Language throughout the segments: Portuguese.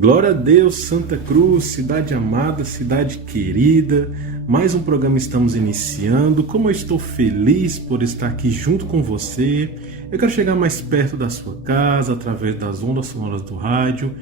Glória a Deus, Santa Cruz, cidade amada, cidade querida. Mais um programa estamos iniciando. Como eu estou feliz por estar aqui junto com você. Eu quero chegar mais perto da sua casa, através das ondas sonoras do rádio.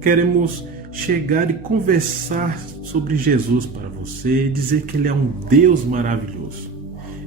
Queremos chegar e conversar sobre Jesus para você, dizer que Ele é um Deus maravilhoso.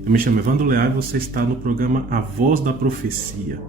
Eu me chamo Evandro Leal e você está no programa A Voz da Profecia.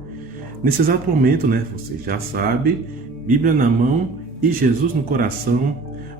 Nesse exato momento, você já sabe, Bíblia na mão e Jesus no coração,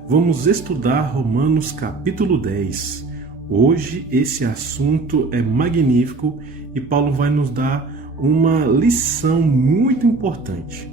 vamos estudar Romanos capítulo 10. Hoje esse assunto é magnífico e Paulo vai nos dar uma lição muito importante.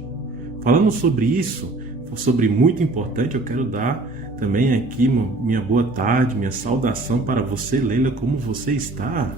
Falando sobre isso, sobre muito importante, eu quero dar também aqui minha boa tarde, minha saudação para você, Leila, como você está?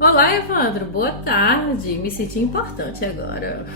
Olá, Evandro, boa tarde, me senti importante agora.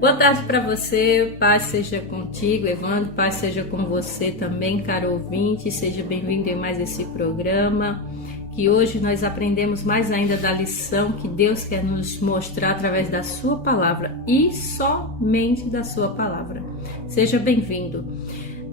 Boa tarde para você, paz seja contigo, Evandro, paz seja com você também, caro ouvinte, seja bem-vindo em mais esse programa, que hoje nós aprendemos mais ainda da lição que Deus quer nos mostrar através da sua palavra e somente da sua palavra. Seja bem-vindo.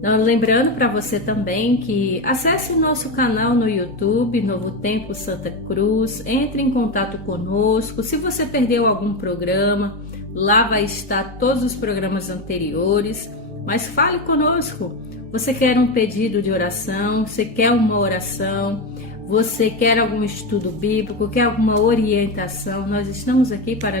Lembrando para você também que acesse nosso canal no YouTube, Novo Tempo Santa Cruz, entre em contato conosco. Se você perdeu algum programa, lá vai estar todos os programas anteriores, mas fale conosco. Você quer um pedido de oração, você quer uma oração, você quer algum estudo bíblico, quer alguma orientação, nós estamos aqui para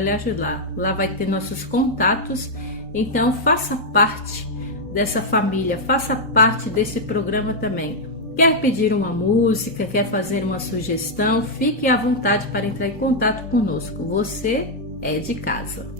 lhe ajudar. Lá vai ter nossos contatos, então faça parte dessa família, faça parte desse programa também. Quer pedir uma música, quer fazer uma sugestão, fique à vontade para entrar em contato conosco. Você é de casa.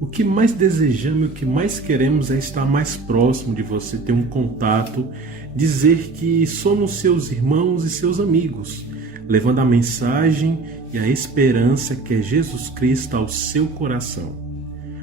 O que mais desejamos e o que mais queremos é estar mais próximo de você, ter um contato, dizer que somos seus irmãos e seus amigos, levando a mensagem e a esperança que é Jesus Cristo ao seu coração.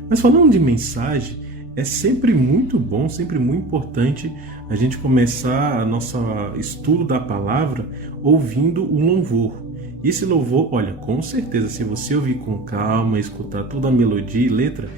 Mas falando de mensagem, é sempre muito bom, sempre muito importante a gente começar a nosso estudo da palavra ouvindo um louvor. E esse louvor, olha, com certeza, se você ouvir com calma, escutar toda a melodia e letra,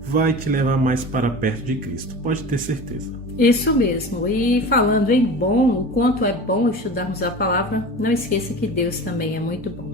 vai te levar mais para perto de Cristo, pode ter certeza. Isso mesmo, e falando em bom, o quanto é bom estudarmos a palavra, não esqueça que Deus também é muito bom.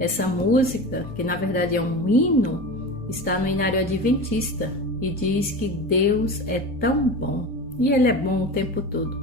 Essa música, que na verdade é um hino, está no Inário Adventista, e diz que Deus é tão bom e Ele é bom o tempo todo.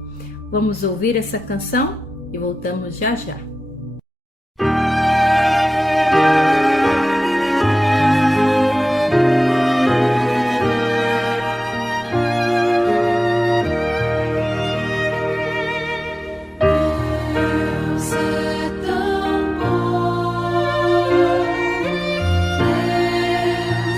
Vamos ouvir essa canção e voltamos já já.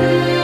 Deus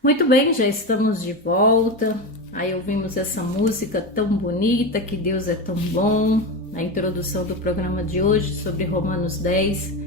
Muito bem, já estamos de volta. Aí ouvimos essa música tão bonita, que Deus é tão bom, na introdução do programa de hoje sobre Romanos 10.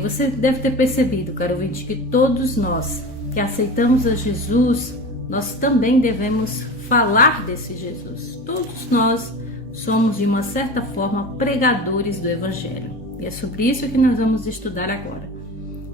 Você deve ter percebido, caro ouvinte, que todos nós que aceitamos a Jesus, nós também devemos falar desse Jesus. Todos nós somos, de uma certa forma, pregadores do Evangelho. E é sobre isso que nós vamos estudar agora.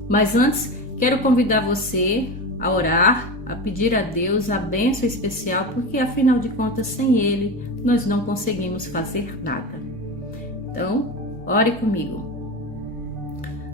Mas antes, quero convidar você a orar, a pedir a Deus a bênção especial, porque afinal de contas, sem Ele, nós não conseguimos fazer nada. Então, ore comigo.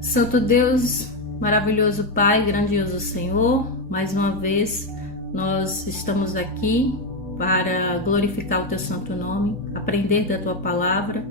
Santo Deus, maravilhoso Pai, grandioso Senhor, mais uma vez nós estamos aqui para glorificar o Teu santo nome, aprender da Tua palavra,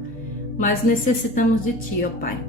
mas necessitamos de Ti, ó Pai.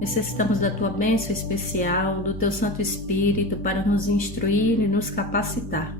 Necessitamos da Tua bênção especial, do Teu Santo Espírito para nos instruir e nos capacitar.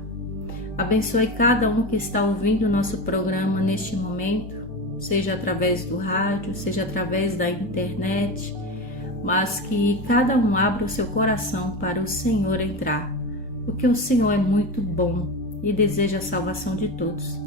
Abençoe cada um que está ouvindo o nosso programa neste momento, seja através do rádio, seja através da internet, mas que cada um abra o seu coração para o Senhor entrar, porque o Senhor é muito bom e deseja a salvação de todos.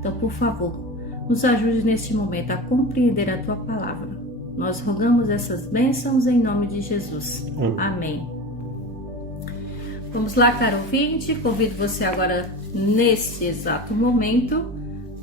Então, por favor, nos ajude neste momento a compreender a Tua palavra. Nós rogamos essas bênçãos em nome de Jesus. Amém. Vamos lá, caro ouvinte. Convido você agora, neste exato momento,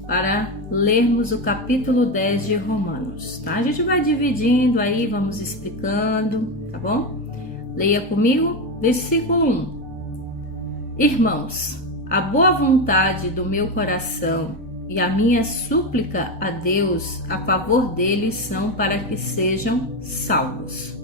para lermos o capítulo 10 de Romanos, tá? A gente vai dividindo aí, vamos explicando, tá bom? Leia comigo, versículo 1. Irmãos, a boa vontade do meu coração e a minha súplica a Deus a favor deles são para que sejam salvos.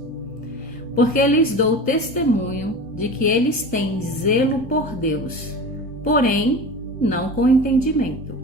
Porque lhes dou testemunho de que eles têm zelo por Deus, porém não com entendimento.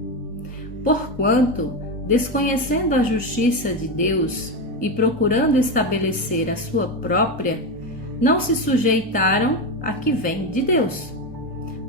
Porquanto, desconhecendo a justiça de Deus e procurando estabelecer a sua própria, não se sujeitaram à que vem de Deus.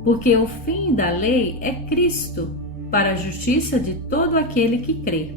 Porque o fim da lei é Cristo, para a justiça de todo aquele que crê.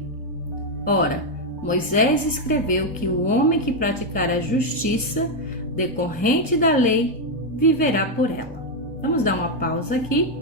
Ora, Moisés escreveu que o homem que praticar a justiça decorrente da lei viverá por ela. Vamos dar uma pausa aqui,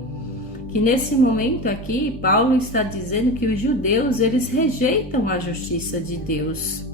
que nesse momento aqui Paulo está dizendo que os judeus eles rejeitam a justiça de Deus.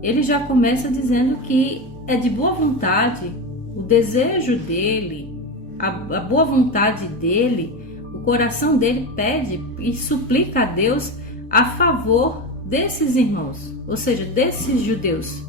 Ele já começa dizendo que é de boa vontade, o desejo dele, a boa vontade dele, o coração dele pede e suplica a Deus a favor desses irmãos, ou seja, desses judeus,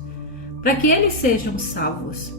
para que eles sejam salvos.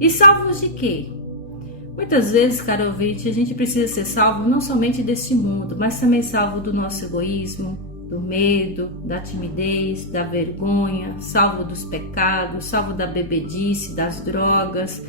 E salvos de quê? Muitas vezes, caro ouvinte, a gente precisa ser salvo não somente deste mundo, mas também salvo do nosso egoísmo, do medo, da timidez, da vergonha, salvo dos pecados, salvo da bebedice, das drogas,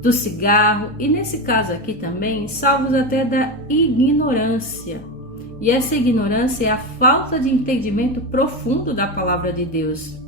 do cigarro e, nesse caso aqui também, salvos até da ignorância. E essa ignorância é a falta de entendimento profundo da palavra de Deus.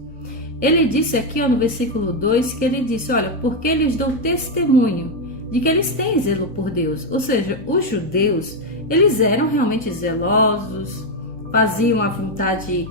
Ele disse aqui no versículo 2 que ele disse, olha, porque lhes dou testemunho de que eles têm zelo por Deus. Ou seja, os judeus, eles eram realmente zelosos, faziam a vontade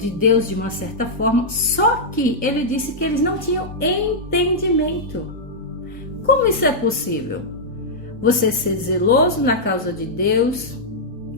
de Deus de uma certa forma, só que ele disse que eles não tinham entendimento. Como isso é possível? Você ser zeloso na causa de Deus,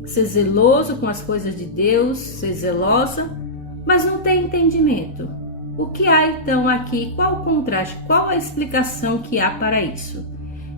ser zeloso com as coisas de Deus, ser zelosa, mas não ter entendimento. O que há então aqui? Qual o contraste? Qual a explicação que há para isso?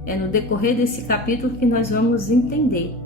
É no decorrer desse capítulo que nós vamos entender.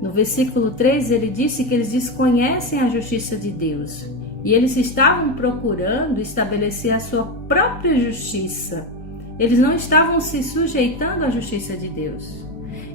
No versículo 3 ele disse que eles desconhecem a justiça de Deus e eles estavam procurando estabelecer a sua própria justiça. Eles não estavam se sujeitando à justiça de Deus.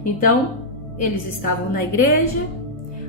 Então, eles estavam na igreja,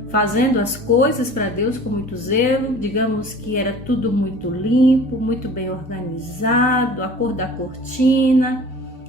fazendo as coisas para Deus com muito zelo, digamos que era tudo muito limpo, muito bem organizado, a cor da cortina,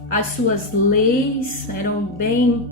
as suas leis eram bem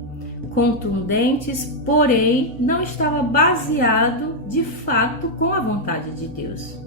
contundentes, porém não estava baseado de fato com a vontade de Deus.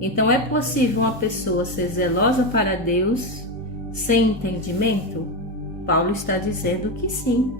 Então é possível uma pessoa ser zelosa para Deus sem entendimento? Paulo está dizendo que sim.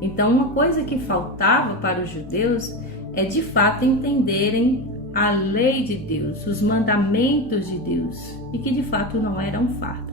Então uma coisa que faltava para os judeus é de fato entenderem a lei de Deus, os mandamentos de Deus, e que de fato não era um fardo.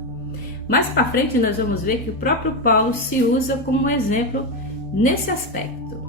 Mais para frente nós vamos ver que o próprio Paulo se usa como um exemplo nesse aspecto.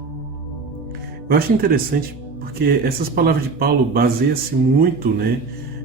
Eu acho interessante porque essas palavras de Paulo baseiam-se muito, né,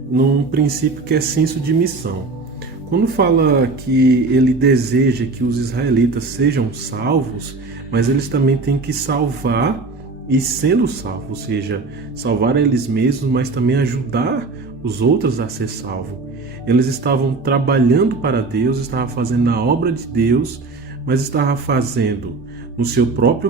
num princípio que é senso de missão. Quando fala que ele deseja que os israelitas sejam salvos, mas eles também têm que salvar e sendo salvos, ou seja, salvar eles mesmos, mas também ajudar os outros a ser salvos. Eles estavam trabalhando para Deus, estavam fazendo a obra de Deus, mas estavam fazendo no seu próprio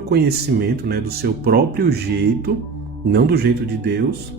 conhecimento, né, do seu próprio jeito, não do jeito de Deus,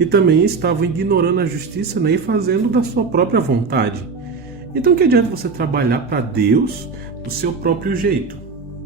e também estavam ignorando a justiça, né, e fazendo da sua própria vontade. Então, que adianta você trabalhar para Deus do seu próprio jeito?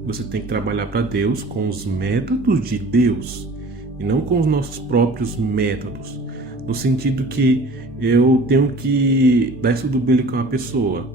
Você tem que trabalhar para Deus com os métodos de Deus e não com os nossos próprios métodos. No sentido que eu tenho que dar estudo bíblico a uma pessoa,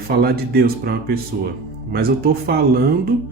falar de Deus para uma pessoa, mas eu estou falando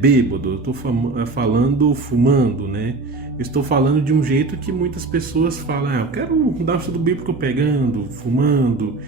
bêbado, eu estou falando fumando, né? Eu estou falando de um jeito que muitas pessoas falam, eu quero dar o estudo bíblico pegando, fumando,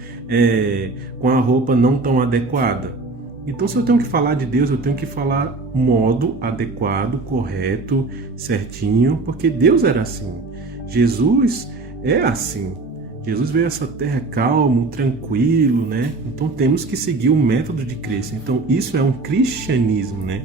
com a roupa não tão adequada. Então, se eu tenho que falar de Deus, eu tenho que falar modo adequado, correto, certinho, porque Deus era assim. Jesus é assim. Jesus veio a essa terra calmo, tranquilo, né? Então, temos que seguir o método de Cristo. Então, isso é um cristianismo, né?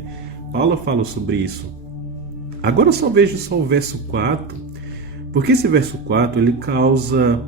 Paulo fala sobre isso. Agora, eu só vejo o verso 4, porque esse verso 4 ele causa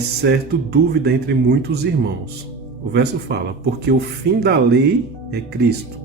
certa dúvida entre muitos irmãos. O verso fala, porque o fim da lei é Cristo,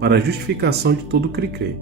para a justificação de todo que crê.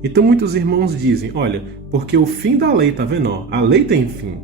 Então muitos irmãos dizem, olha, porque o fim da lei, tá vendo? Ó, a lei tem fim.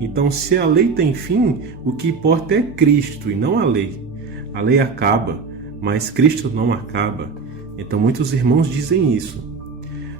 Então se a lei tem fim, o que importa é Cristo e não a lei. A lei acaba, mas Cristo não acaba. Então muitos irmãos dizem isso.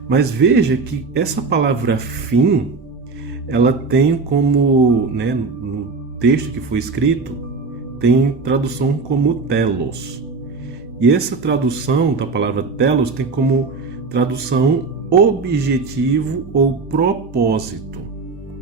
Mas veja que essa palavra fim, ela tem como, né, no texto que foi escrito, tem tradução como telos. E essa tradução da palavra telos tem como tradução objetivo ou propósito.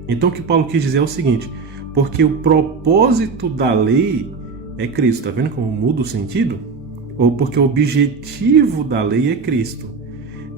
Então o que Paulo quis dizer é o seguinte, porque o propósito da lei é Cristo. Está vendo como muda o sentido? Ou porque o objetivo da lei é Cristo.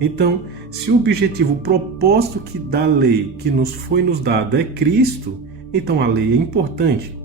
Então, se o objetivo, o propósito da lei que nos foi dado é Cristo, então a lei é importante.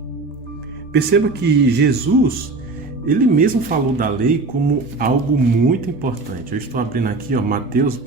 Perceba que Jesus, ele mesmo falou da lei como algo muito importante. Eu estou abrindo aqui, Mateus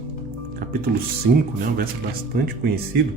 capítulo 5, né, um verso bastante conhecido.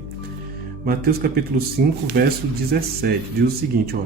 Mateus capítulo 5, verso 17, diz o seguinte,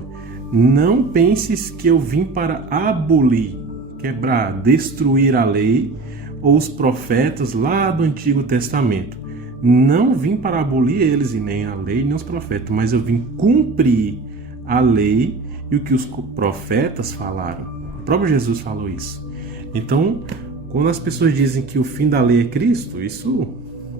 não penses que eu vim para abolir, quebrar, destruir a lei ou os profetas lá do Antigo Testamento. Não vim para abolir eles, e nem a lei, nem os profetas, mas eu vim cumprir a lei e o que os profetas falaram. O próprio Jesus falou isso. Então, quando as pessoas dizem que o fim da lei é Cristo, isso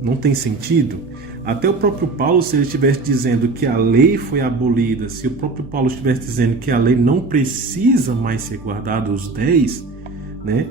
não tem sentido. Até o próprio Paulo, se ele estivesse dizendo que a lei foi abolida, se o próprio Paulo estivesse dizendo que a lei não precisa mais ser guardada, os 10, né,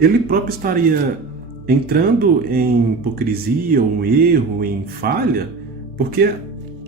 ele próprio estaria entrando em hipocrisia, um erro, em falha, porque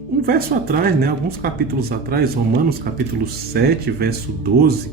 um verso atrás, né, alguns capítulos atrás, Romanos capítulo 7, verso 12,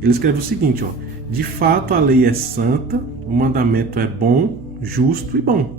ele escreve o seguinte, de fato a lei é santa, o mandamento é bom, justo e bom.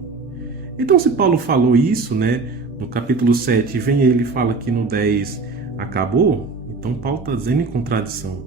Então se Paulo falou isso, né, no capítulo 7, vem ele e fala que no 10 acabou, então Paulo está dizendo em contradição,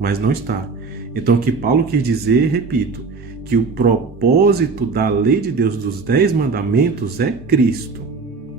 mas não está. Então o que Paulo quis dizer, repito, que o propósito da lei de Deus dos 10 mandamentos é Cristo.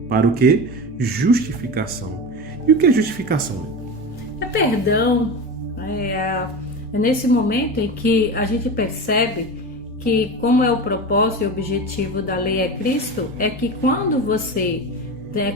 Para o quê? Justificação. E o que é justificação? É perdão. É nesse momento em que a gente percebe que como é o propósito e o objetivo da lei é Cristo, é que quando você,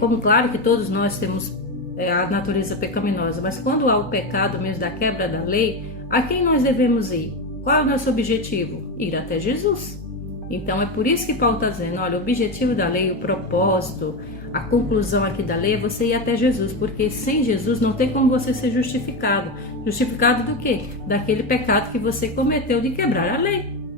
como claro que todos nós temos a natureza pecaminosa, mas quando há o pecado mesmo da quebra da lei, a quem nós devemos ir? Qual é o nosso objetivo? Ir até Jesus. Então é por isso que Paulo está dizendo, olha, o objetivo da lei, o propósito, a conclusão aqui da lei é você ir até Jesus, porque sem Jesus não tem como você ser justificado. Justificado do quê? Daquele pecado que você cometeu de quebrar a lei.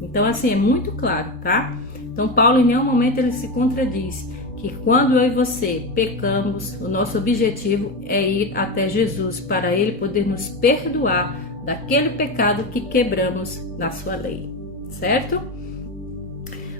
Então assim, é muito claro, tá? Então Paulo em nenhum momento ele se contradiz, que quando eu e você pecamos, o nosso objetivo é ir até Jesus para Ele poder nos perdoar daquele pecado que quebramos na sua lei, certo?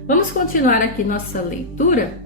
Vamos continuar aqui nossa leitura,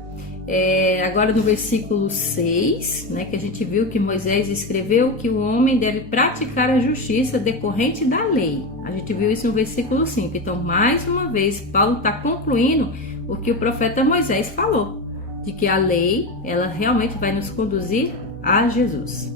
agora no versículo 6, né, que a gente viu que Moisés escreveu que o homem deve praticar a justiça decorrente da lei. A gente viu isso no versículo 5. Então, mais uma vez, Paulo está concluindo o que o profeta Moisés falou, de que a lei, ela realmente vai nos conduzir a Jesus.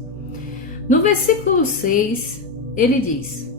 No versículo 6, ele diz: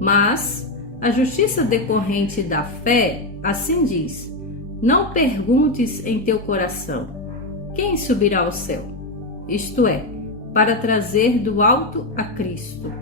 mas a justiça decorrente da fé, assim diz: não perguntes em teu coração, quem subirá ao céu? Isto é, para trazer do alto a Cristo.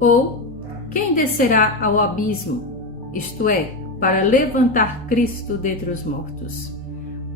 Ou, quem descerá ao abismo? Isto é, para levantar Cristo dentre os mortos.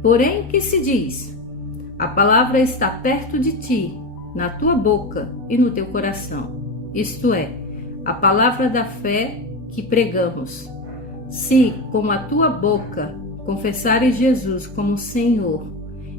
Porém, que se diz? A palavra está perto de ti, na tua boca e no teu coração. Isto é, a palavra da fé que pregamos. Se, com a tua boca, confessares Jesus como Senhor,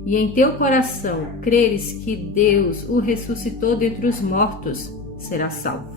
e em teu coração creres que Deus o ressuscitou dentre os mortos, serás salvo.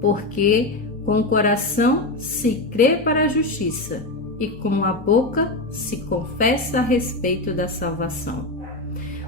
Porque com o coração se crê para a justiça, e com a boca se confessa a respeito da salvação.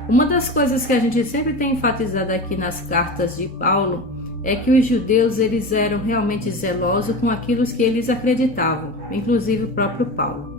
Uma das coisas que a gente sempre tem enfatizado aqui nas cartas de Paulo é que os judeus, eles eram realmente zelosos com aquilo que eles acreditavam, inclusive o próprio Paulo.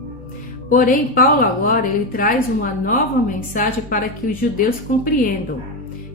Porém, Paulo agora ele traz uma nova mensagem para que os judeus compreendam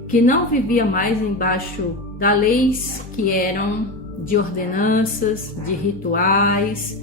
que não vivia mais embaixo das leis que eram de ordenanças, de rituais,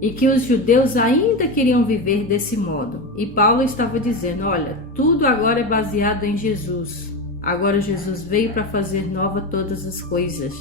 e que os judeus ainda queriam viver desse modo. E Paulo estava dizendo: olha, tudo agora é baseado em Jesus. Agora Jesus veio para fazer nova todas as coisas.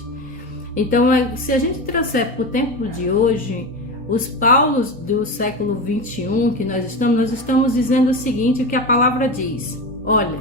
Então, se a gente trouxer para o tempo de hoje, os Paulos do século 21 que nós estamos dizendo o seguinte, o que a palavra diz: olha,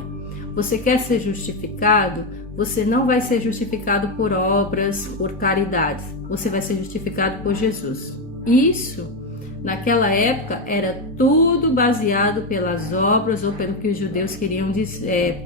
você quer ser justificado? Você não vai ser justificado por obras, por caridades. Você vai ser justificado por Jesus. Isso, naquela época, era tudo baseado pelas obras ou pelo que os judeus queriam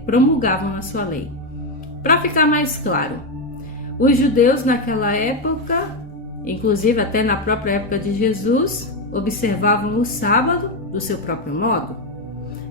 promulgavam na sua lei. Para ficar mais claro, os judeus naquela época, inclusive até na própria época de Jesus, observavam o sábado do seu próprio modo.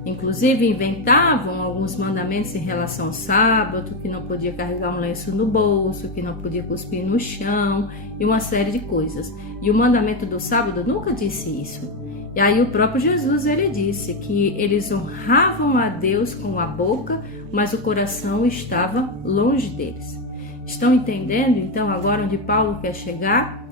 Inclusive inventavam alguns mandamentos em relação ao sábado, que não podia carregar um lenço no bolso, que não podia cuspir no chão e uma série de coisas. E o mandamento do sábado nunca disse isso. E aí o próprio Jesus ele disse que eles honravam a Deus com a boca, mas o coração estava longe deles. Estão entendendo então agora onde Paulo quer chegar?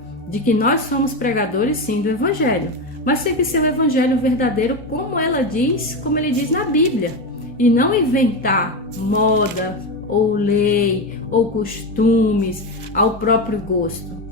De que nós somos pregadores sim do Evangelho, mas tem que ser o Evangelho verdadeiro como ele diz na Bíblia, e não inventar moda ou lei ou costumes ao próprio gosto.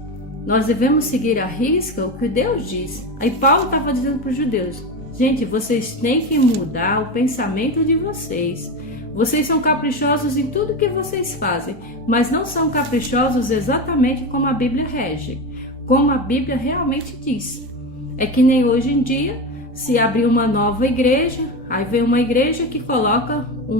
Nós devemos seguir à risca o que Deus diz. Aí Paulo estava dizendo para os judeus: gente, vocês têm que mudar o pensamento de vocês. Vocês são caprichosos em tudo que vocês fazem, mas não são caprichosos exatamente como a Bíblia rege, como a Bíblia realmente diz. É que nem hoje em dia, se abrir uma nova igreja, aí vem uma igreja que coloca um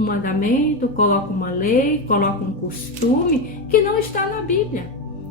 mandamento, coloca uma lei, coloca um costume que não está na Bíblia.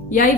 E aí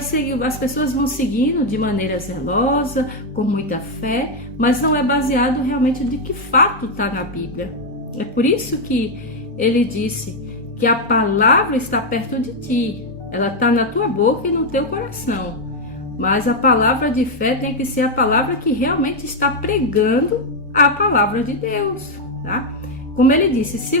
as pessoas vão seguindo de maneira zelosa, com muita fé, mas não é baseado realmente de que fato está na Bíblia. É por isso que ele disse que a palavra está perto de ti, ela está na tua boca e no teu coração. Mas a palavra de fé tem que ser a palavra que realmente está pregando a palavra de Deus, tá? Como ele disse, se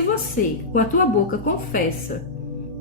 você com a tua boca confessa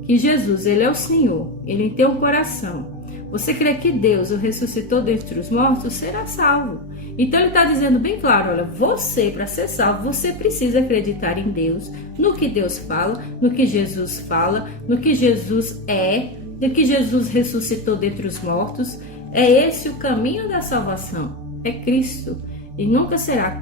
que Jesus ele é o Senhor, ele em teu coração, você crê que Deus o ressuscitou dentre os mortos, será salvo. Então ele está dizendo bem claro, olha, você para ser salvo, você precisa acreditar em Deus, no que Deus fala, no que Jesus fala, no que Jesus é, no que Jesus ressuscitou dentre os mortos. É esse o caminho da salvação, é Cristo, e nunca será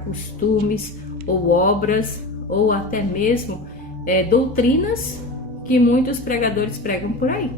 costumes ou obras ou até mesmo doutrinas que muitos pregadores pregam por aí.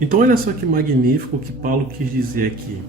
Então olha só que magnífico que Paulo quis dizer aqui,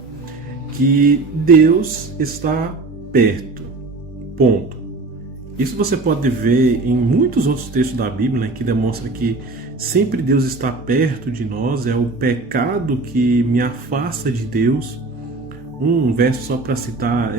que Deus está perto, ponto. Isso você pode ver em muitos outros textos da Bíblia, né, que demonstra que sempre Deus está perto de nós, é o pecado que me afasta de Deus. Um verso só para citar,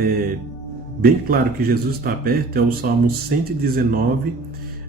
bem claro que Jesus está perto, é o Salmo 119,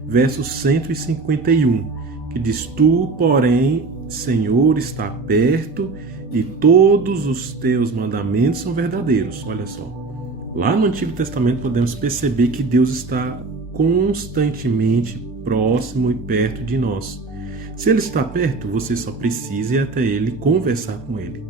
verso 151, que diz: Tu, porém, Senhor, está perto e todos os teus mandamentos são verdadeiros. Olha só. Lá no Antigo Testamento podemos perceber que Deus está constantemente próximo e perto de nós. Se Ele está perto, você só precisa ir até Ele e conversar com Ele.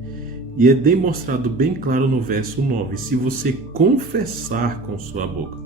E é demonstrado bem claro no verso 9, se você confessar com sua boca.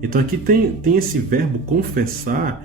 Então aqui tem esse verbo confessar,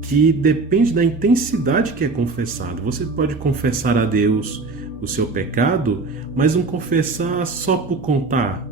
que depende da intensidade que é confessado. Você pode confessar a Deus o seu pecado, mas não confessar só por contar.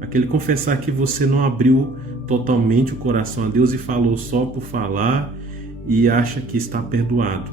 Aquele confessar que você não abriu totalmente o coração a Deus e falou só por falar e acha que está perdoado.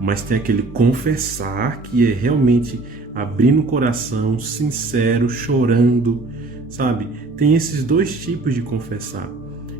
Mas tem aquele confessar que é realmente abrindo o coração, sincero, chorando, sabe? Tem esses dois tipos de confessar.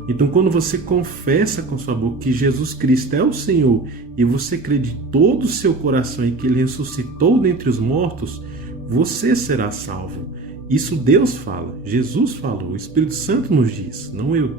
Então, quando você confessa com sua boca que Jesus Cristo é o Senhor e você crê de todo o seu coração em que Ele ressuscitou dentre os mortos, você será salvo. Isso Deus fala, Jesus falou, o Espírito Santo nos diz, não eu.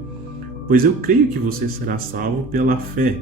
Pois eu creio que você será salvo pela fé.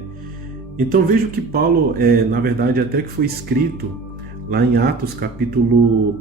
Então veja que Paulo, na verdade, até que foi escrito lá em Atos capítulo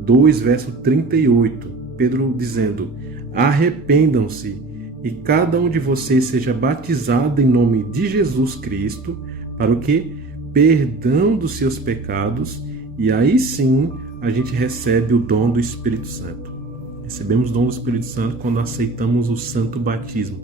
2, verso 38, Pedro dizendo: Arrependam-se e cada um de vocês seja batizado em nome de Jesus Cristo, para o quê? Perdão dos seus pecados, e aí sim a gente recebe o dom do Espírito Santo. Recebemos o dom do Espírito Santo quando aceitamos o santo batismo.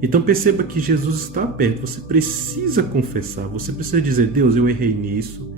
Então perceba que Jesus está perto, você precisa confessar, você precisa dizer: Deus, eu errei nisso,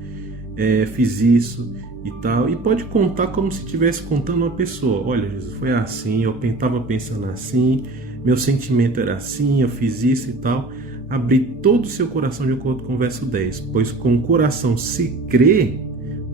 fiz isso e tal. E pode contar como se estivesse contando uma pessoa: olha, Jesus, foi assim, eu estava pensando assim, meu sentimento era assim, eu fiz isso e tal. Abrir todo o seu coração de acordo com o verso 10. Pois com o coração se crê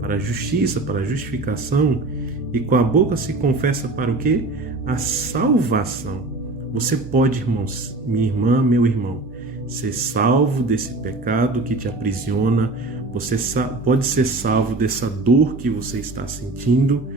para a justiça, para a justificação, e com a boca se confessa para o quê? A salvação. Você pode, irmãos, minha irmã, meu irmão, ser salvo desse pecado que te aprisiona. Você pode ser salvo dessa dor que você está sentindo,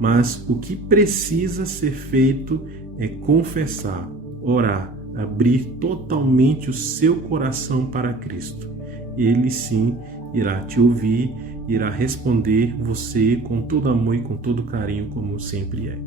mas o que precisa ser feito é confessar, orar, abrir totalmente o seu coração para Cristo. Ele sim irá te ouvir, irá responder você com todo amor e com todo carinho, como sempre é.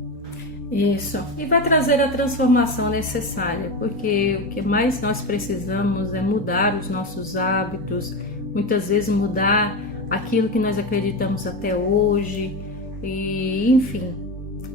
Isso, e vai trazer a transformação necessária, porque o que mais nós precisamos é mudar os nossos hábitos, muitas vezes mudar aquilo que nós acreditamos até hoje, e enfim,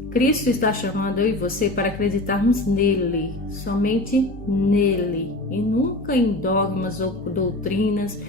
Cristo está chamando eu e você para acreditarmos nele, somente nele, e nunca em dogmas ou doutrinas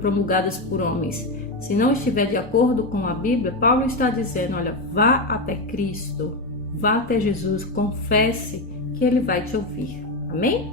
promulgadas por homens. Se não estiver de acordo com a Bíblia, Paulo está dizendo: olha, vá até Cristo, vá até Jesus, confesse que Ele vai te ouvir. Amém?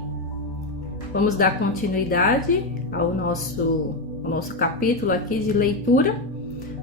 Vamos dar continuidade ao nosso capítulo aqui de leitura.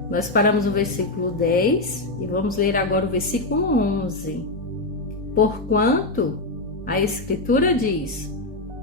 Nós paramos no versículo 10 e vamos ler agora o versículo 11. Porquanto a Escritura diz: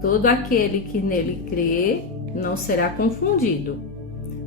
todo aquele que nele crê não será confundido,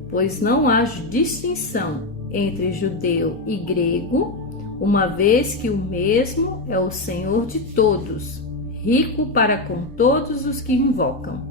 pois não há distinção entre judeu e grego, uma vez que o mesmo é o Senhor de todos, rico para com todos os que invocam.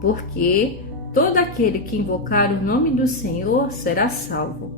Porque todo aquele que invocar o nome do Senhor será salvo.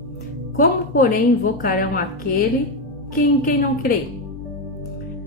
Como, porém, invocarão aquele em quem não crê?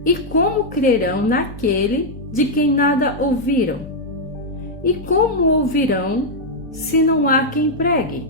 E como crerão naquele de quem nada ouviram? E como ouvirão se não há quem pregue?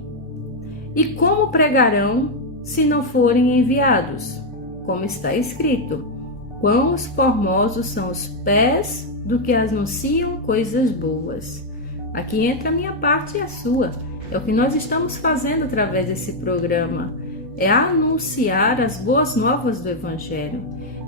E como pregarão se não forem enviados? Como está escrito: quão formosos são os pés do que anunciam coisas boas. Aqui entra a minha parte e a sua. É o que nós estamos fazendo através desse programa. É anunciar as boas novas do Evangelho.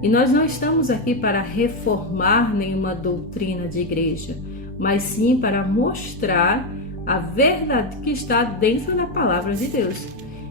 E nós não estamos aqui para reformar nenhuma doutrina de igreja, mas sim para mostrar a verdade que está dentro da palavra de Deus.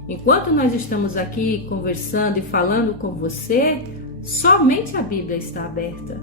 Enquanto nós estamos aqui conversando e falando com você, somente a Bíblia está aberta.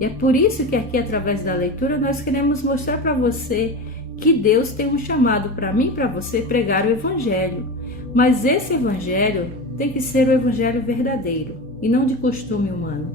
E é por isso que aqui, através da leitura, nós queremos mostrar para você que Deus tem um chamado para mim e para você pregar o Evangelho. Mas esse Evangelho tem que ser o Evangelho verdadeiro e não de costume humano.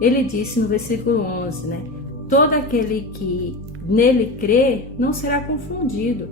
Ele disse no versículo 11, né? Todo aquele que nele crê não será confundido.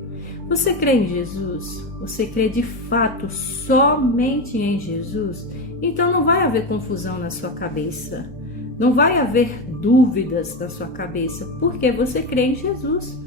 Você crê em Jesus? Você crê de fato somente em Jesus? Então não vai haver confusão na sua cabeça. Não vai haver dúvidas na sua cabeça, porque você crê em Jesus.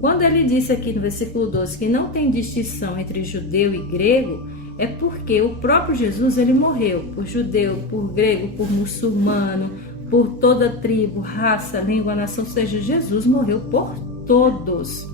Quando ele disse aqui no versículo 12 que não tem distinção entre judeu e grego, é porque o próprio Jesus ele morreu por judeu, por grego, por muçulmano, por toda tribo, raça, língua, nação, ou seja, Jesus morreu por todos.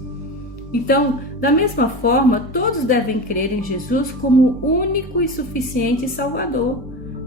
Então, da mesma forma, todos devem crer em Jesus como único e suficiente Salvador.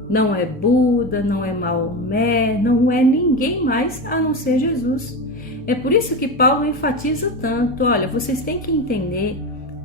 Não é Buda, não é Maomé, não é ninguém mais a não ser Jesus. É por isso que Paulo enfatiza tanto, olha, vocês têm que entender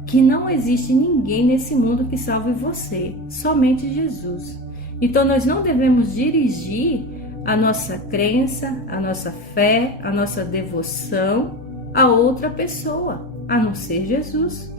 que não existe ninguém nesse mundo que salve você, somente Jesus. Então nós não devemos dirigir a nossa crença, a nossa fé, a nossa devoção a outra pessoa, a não ser Jesus.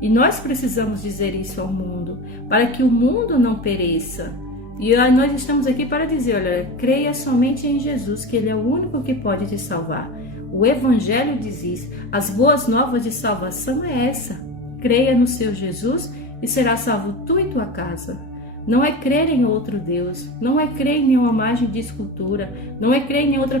E nós precisamos dizer isso ao mundo, para que o mundo não pereça. E nós estamos aqui para dizer, olha, creia somente em Jesus, que Ele é o único que pode te salvar. O Evangelho diz isso, as boas novas de salvação é essa. Creia no seu Jesus e será salvo tu e tua casa. Não é crer em outro Deus, não é crer em nenhuma imagem de escultura, não é crer em outra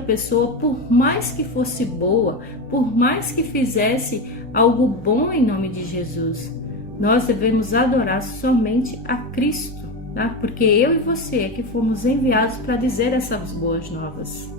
pessoa, por mais que fosse boa, por mais que fizesse algo bom em nome de Jesus. Nós devemos adorar somente a Cristo, tá? Porque eu e você é que fomos enviados para dizer essas boas novas.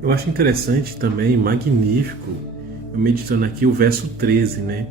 Eu acho interessante também, magnífico, eu meditando aqui o verso 13, né?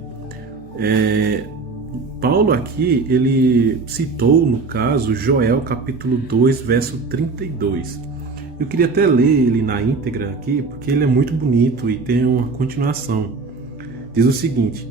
Paulo aqui, ele citou, no caso, Joel capítulo 2, verso 32. Eu queria até ler ele na íntegra aqui, porque ele é muito bonito e tem uma continuação. Diz o seguinte: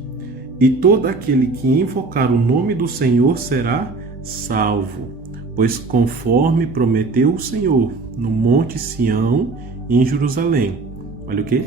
e todo aquele que invocar o nome do Senhor será salvo, pois conforme prometeu o Senhor no monte Sião e em Jerusalém. Olha o que?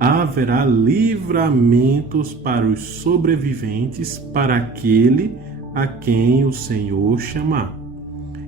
Haverá livramentos para os sobreviventes, para aquele a quem o Senhor chamar.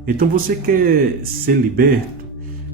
Então você quer ser liberto?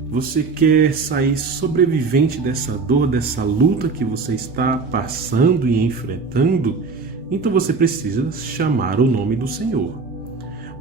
Você quer sair sobrevivente dessa dor, dessa luta que você está passando e enfrentando? Então você precisa chamar o nome do Senhor.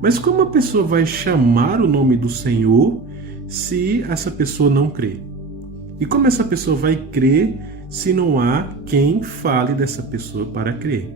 Mas como a pessoa vai chamar o nome do Senhor se essa pessoa não crê? E como essa pessoa vai crer se não há quem fale dessa pessoa para crer?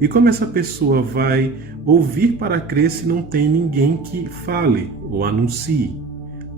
E como essa pessoa vai ouvir para crer se não tem ninguém que fale ou anuncie?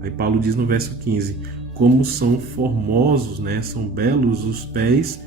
Aí Paulo diz no verso 15, como são formosos, né? São belos os pés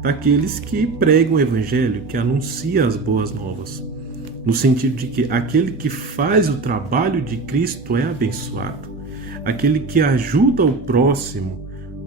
daqueles que pregam o evangelho, que anunciam as boas novas. No sentido de que aquele que faz o trabalho de Cristo é abençoado. Aquele que ajuda o próximo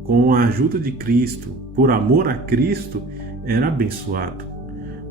com a ajuda de Cristo, por amor a Cristo, era abençoado.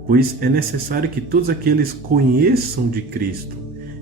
Pois é necessário que todos aqueles conheçam de Cristo.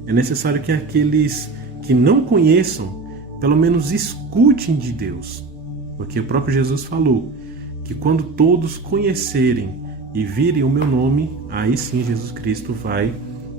É necessário que aqueles que não conheçam, pelo menos escutem de Deus. Porque o próprio Jesus falou que quando todos conhecerem e virem o meu nome, aí sim Jesus Cristo vai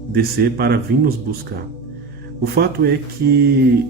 descer para vir nos buscar. O fato é que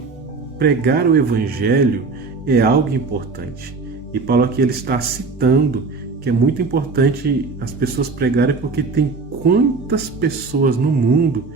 pregar o Evangelho é algo importante. E Paulo aqui ele está citando que é muito importante as pessoas pregarem, porque tem quantas pessoas no mundo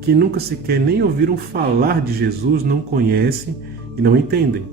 que nunca sequer nem ouviram falar de Jesus, não conhecem e não entendem.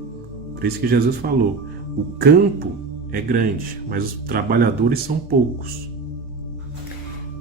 Por isso que Jesus falou, o campo é grande, mas os trabalhadores são poucos.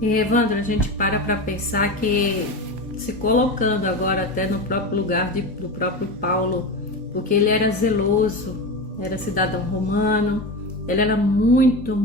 E Evandro, a gente para pensar que, se colocando agora até no próprio lugar do próprio Paulo, porque ele era zeloso, era cidadão romano, ele era muito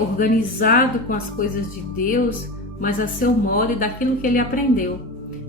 organizado com as coisas de Deus, mas a seu modo e daquilo que ele aprendeu.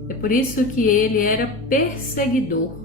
É por isso que ele era perseguidor,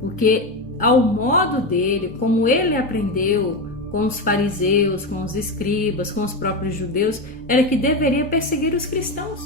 porque ao modo dele, como ele aprendeu com os fariseus, com os escribas, com os próprios judeus, era que deveria perseguir os cristãos.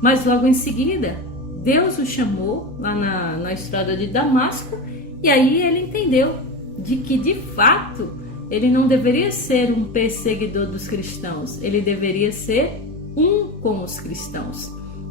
Mas logo em seguida, Deus o chamou lá na estrada de Damasco, e aí ele entendeu de que, de fato, ele não deveria ser um perseguidor dos cristãos, ele deveria ser um com os cristãos.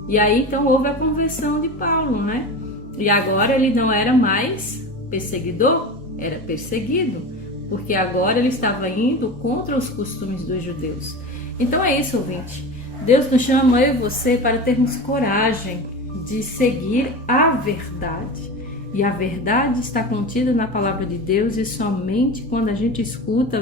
E aí então houve a conversão de Paulo, né? E agora ele não era mais perseguidor, era perseguido, porque agora ele estava indo contra os costumes dos judeus. Então é isso, ouvinte. Deus nos chama, eu e você, para termos coragem de seguir a verdade. E a verdade está contida na palavra de Deus, e somente quando a gente escuta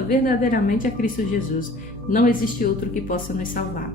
verdadeiramente a Cristo Jesus. Não existe outro que possa nos salvar.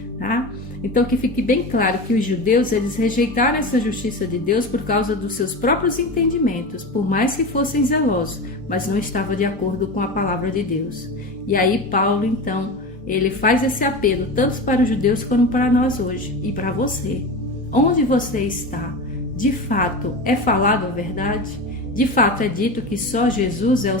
Tá? Então que fique bem claro que os judeus, eles rejeitaram essa justiça de Deus por causa dos seus próprios entendimentos, por mais que fossem zelosos, mas não estava de acordo com a palavra de Deus. E aí Paulo, então, ele faz esse apelo tanto para os judeus como para nós hoje e para você. Onde você está? De fato, é falado a verdade? De fato é dito que só Jesus é o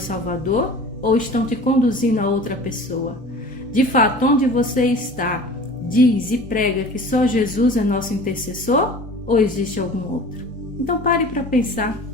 Salvador? Ou estão te conduzindo a outra pessoa? De fato, onde você está, diz e prega que só Jesus é nosso intercessor? Ou existe algum outro? Então pare para pensar.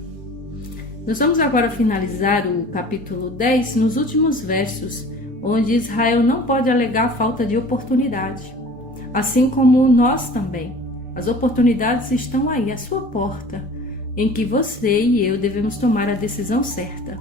Nós vamos agora finalizar o capítulo 10 nos últimos versos, onde Israel não pode alegar falta de oportunidade, assim como nós também. As oportunidades estão aí à sua porta, em que você e eu devemos tomar a decisão certa.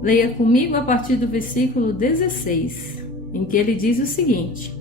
Leia comigo a partir do versículo 16, em que ele diz o seguinte: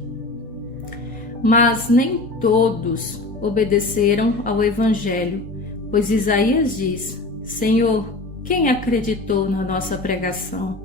mas nem todos obedeceram ao Evangelho, pois Isaías diz: Senhor, quem acreditou na nossa pregação?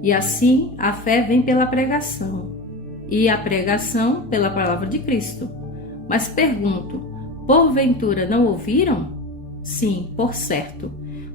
E assim a fé vem pela pregação, e a pregação pela palavra de Cristo. Mas pergunto, porventura não ouviram? Sim, por certo.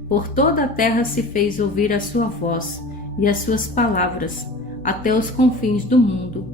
Por toda a terra se fez ouvir a sua voz e as suas palavras, até os confins do mundo.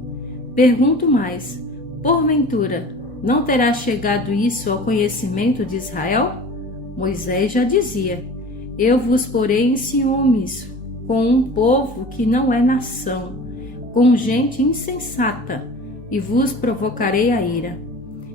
Pergunto mais, porventura não terá chegado isso ao conhecimento de Israel? Moisés já dizia: eu vos porei em ciúmes com um povo que não é nação, com gente insensata, e vos provocarei a ira.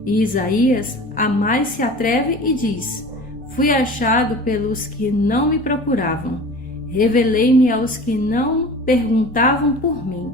E Isaías a mais se atreve e diz: fui achado pelos que não me procuravam, revelei-me aos que não perguntavam por mim.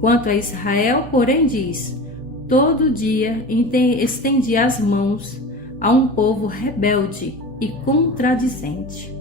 Quanto a Israel, porém, diz: todo dia estendi as mãos a um povo rebelde e contradizente.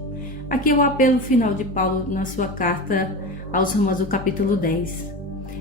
Aqui é o apelo final de Paulo na sua carta aos Romanos, no capítulo 10.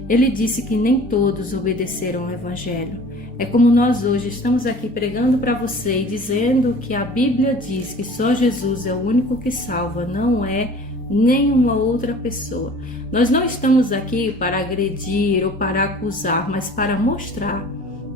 Ele disse que nem todos obedeceram ao Evangelho. É como nós hoje estamos aqui pregando para você e dizendo que a Bíblia diz que só Jesus é o único que salva, não é nenhuma outra pessoa. Nós não estamos aqui para agredir ou para acusar, mas para mostrar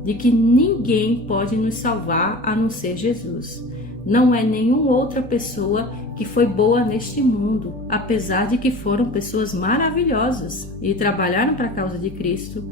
de que ninguém pode nos salvar a não ser Jesus. Não é nenhuma outra pessoa que foi boa neste mundo, apesar de que foram pessoas maravilhosas e trabalharam para a causa de Cristo.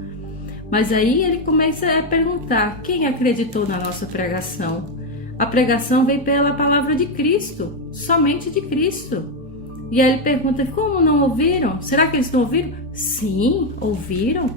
Mas aí ele começa a perguntar: quem acreditou na nossa pregação? A pregação veio pela palavra de Cristo, somente de Cristo. E aí ele pergunta: como não ouviram? Será que eles não ouviram? Sim, ouviram.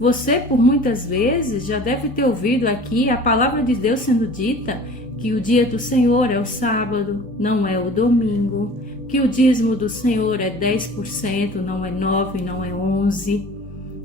Você, por muitas vezes, já deve ter ouvido aqui a palavra de Deus sendo dita, que o dia do Senhor é o sábado, não é o domingo, que o dízimo do Senhor é 10%, não é 9%, não é 11%.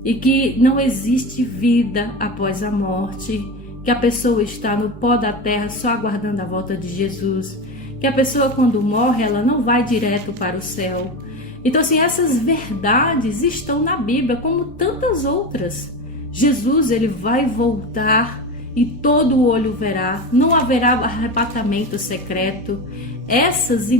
E que não existe vida após a morte, que a pessoa está no pó da terra só aguardando a volta de Jesus, que a pessoa quando morre ela não vai direto para o céu. Então assim, essas verdades estão na Bíblia como tantas outras. Jesus, ele vai voltar e todo olho verá, não haverá arrebatamento secreto. Essas e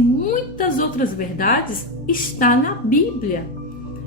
muitas outras verdades estão na Bíblia.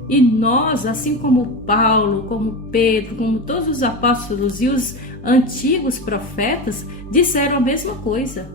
E nós, assim como Paulo, como Pedro, como todos os apóstolos e os antigos profetas, disseram a mesma coisa.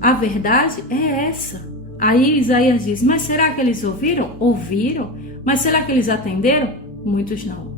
A verdade é essa. Aí Isaías diz: mas será que eles ouviram? Ouviram. Mas será que eles atenderam? Muitos não.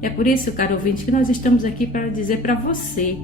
É por isso, caro ouvinte, que nós estamos aqui para dizer para você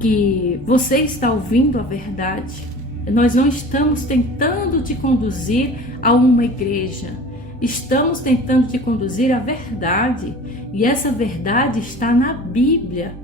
que você está ouvindo a verdade. Nós não estamos tentando te conduzir a uma igreja. Estamos tentando te conduzir à verdade, e essa verdade está na Bíblia.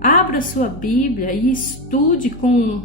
Abra sua Bíblia e estude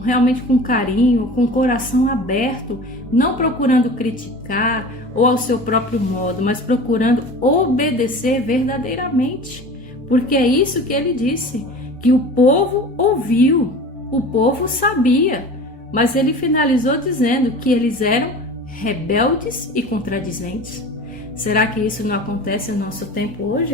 realmente com carinho, com o coração aberto, não procurando criticar ou ao seu próprio modo, mas procurando obedecer verdadeiramente. Porque é isso que ele disse, que o povo ouviu, o povo sabia, mas ele finalizou dizendo que eles eram rebeldes e contradizentes. Será que isso não acontece no nosso tempo hoje,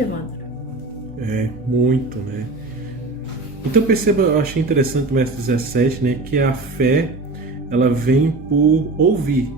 Evandro? Muito, né? Então perceba, eu achei interessante o verso 17, né, que a fé, ela vem por ouvir.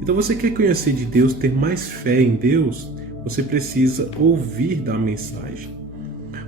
Então você quer conhecer de Deus, ter mais fé em Deus, você precisa ouvir da mensagem.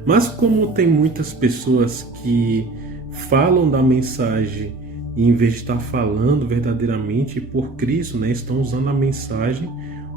Mas como tem muitas pessoas que falam da mensagem e em vez de estar falando verdadeiramente por Cristo, né, estão usando a mensagem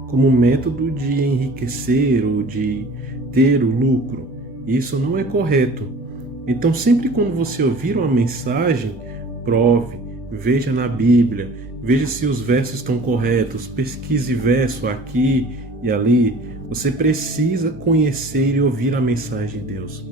como método de enriquecer ou de ter o lucro. Isso não é correto. Então, sempre quando você ouvir uma mensagem, prove, veja na Bíblia, veja se os versos estão corretos, pesquise verso aqui e ali. Você precisa conhecer e ouvir a mensagem de Deus.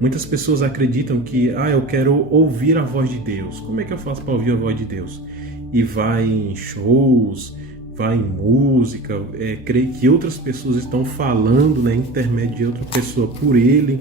Muitas pessoas acreditam que, eu quero ouvir a voz de Deus. Como é que eu faço para ouvir a voz de Deus? E vai em shows, vai em música, crê que outras pessoas estão falando, né, intermédio de outra pessoa por ele.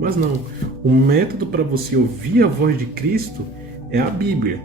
Mas não, o método para você ouvir a voz de Cristo é a Bíblia.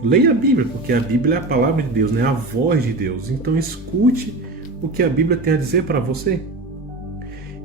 Leia a Bíblia, porque a Bíblia é a palavra de Deus, né? A voz de Deus. Então escute o que a Bíblia tem a dizer para você.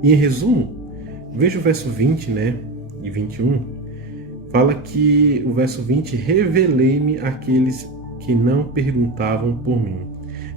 E em resumo, veja o verso 20, né, e 21. Fala que o verso 20, revelei-me àqueles que não perguntavam por mim.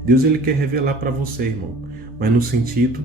Deus, ele quer revelar para você, irmão, mas no sentido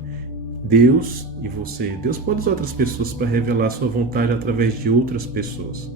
Deus e você. Deus pode usar outras pessoas para revelar a sua vontade através de outras pessoas.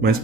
Mas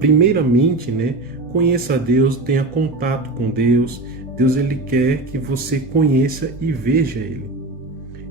primeiramente, né, conheça a Deus, tenha contato com Deus. Deus, ele quer que você conheça e veja ele.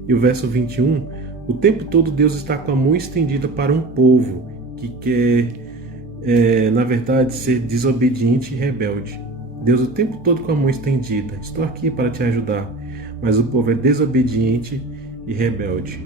E o verso 21, o tempo todo Deus está com a mão estendida para um povo que quer, na verdade, ser desobediente e rebelde. Deus o tempo todo com a mão estendida. Estou aqui para te ajudar. Mas o povo é desobediente e rebelde.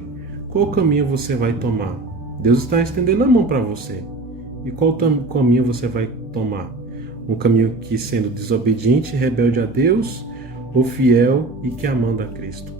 Qual caminho você vai tomar? Deus está estendendo a mão para você. E qual caminho você vai tomar? Um caminho que sendo desobediente e rebelde a Deus, ou fiel e que amando a Cristo?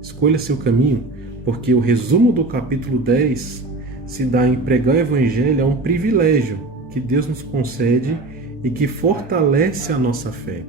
Escolha seu caminho, porque o resumo do capítulo 10 se dá em pregar o Evangelho, é um privilégio que Deus nos concede e que fortalece a nossa fé.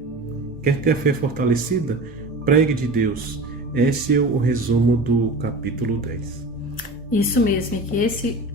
Quer ter a fé fortalecida? Pregue de Deus. Esse é o resumo do capítulo 10. Isso mesmo, que esse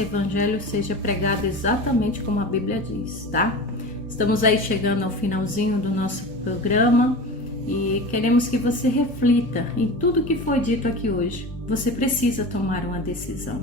evangelho seja pregado exatamente como a Bíblia diz, tá? Estamos aí chegando ao finalzinho do nosso programa e queremos que você reflita em tudo que foi dito aqui hoje. Você precisa tomar uma decisão,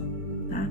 tá?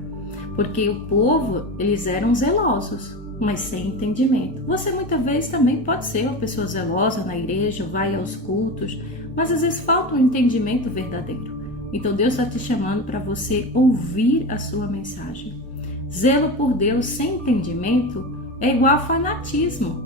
Porque o povo, eles eram zelosos, mas sem entendimento. Você muitas vezes também pode ser uma pessoa zelosa na igreja, vai aos cultos, mas às vezes falta um entendimento verdadeiro. Então Deus está te chamando para você ouvir a sua mensagem. Zelo por Deus sem entendimento é igual a fanatismo.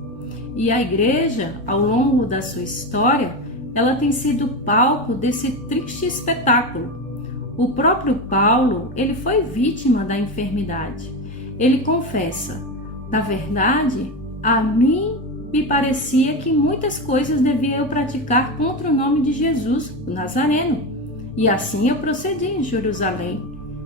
E a igreja, ao longo da sua história, ela tem sido palco desse triste espetáculo. O próprio Paulo, ele foi vítima da enfermidade. Ele confessa: na verdade, a mim me parecia que muitas coisas devia eu praticar contra o nome de Jesus, o Nazareno. E assim eu procedi em Jerusalém.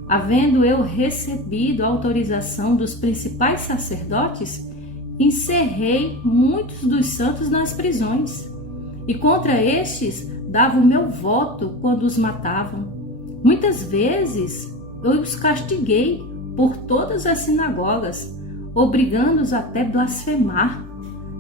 Havendo eu recebido a autorização dos principais sacerdotes, encerrei muitos dos santos nas prisões. E contra estes dava o meu voto quando os matavam. Muitas vezes eu os castiguei por todas as sinagogas, obrigando-os até blasfemar,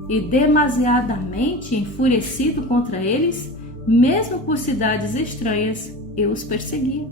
e demasiadamente enfurecido contra eles, mesmo por cidades estranhas, eu os perseguia.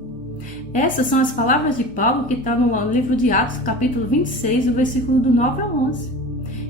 Essas são as palavras de Paulo que estão no livro de Atos, capítulo 26, o versículo do 9 ao 11.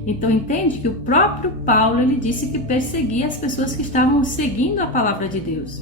Então entende que o próprio Paulo, ele disse que perseguia as pessoas que estavam seguindo a palavra de Deus.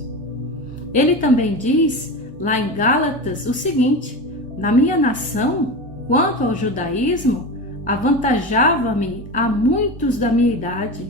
Ele também diz, lá em Gálatas, o seguinte: na minha nação, quanto ao judaísmo, avantajava-me a muitos da minha idade,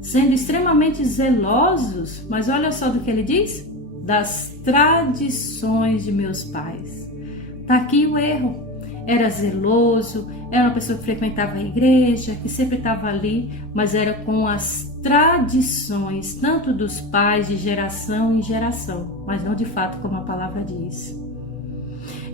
sendo extremamente zelosos, mas olha só do que ele diz, das tradições de meus pais. Está aqui o erro. era zeloso, era uma pessoa que frequentava a igreja, que sempre estava ali, mas era com as tradições, tanto dos pais, de geração em geração, mas não de fato como a palavra diz.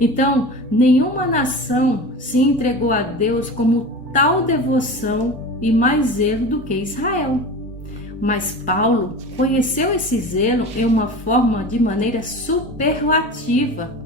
Então, nenhuma nação se entregou a Deus como tal devoção e mais zelo do que Israel. Mas Paulo conheceu esse zelo em uma forma de maneira superlativa,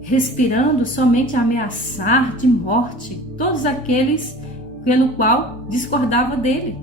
respirando somente ameaçar de morte todos aqueles pelo qual discordava dele.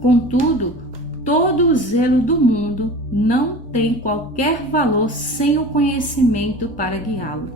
Contudo, todo o zelo do mundo não tem qualquer valor sem o conhecimento para guiá-lo.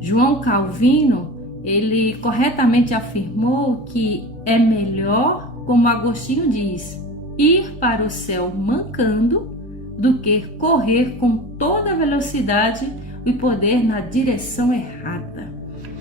João Calvino, ele corretamente afirmou que é melhor, como Agostinho diz, ir para o céu mancando do que correr com toda a velocidade e poder na direção errada.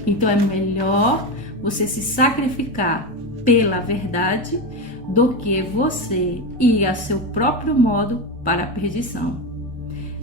Então é melhor você se sacrificar pela verdade do que você ir a seu próprio modo para a perdição.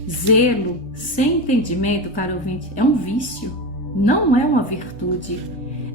Zelo sem entendimento, caro ouvinte, é um vício, não é uma virtude.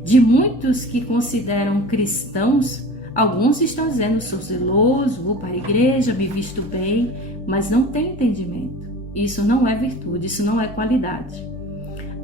De muitos que consideram cristãos, alguns estão dizendo: sou zeloso, vou para a igreja, me visto bem, mas não tem entendimento. Isso não é virtude, isso não é qualidade.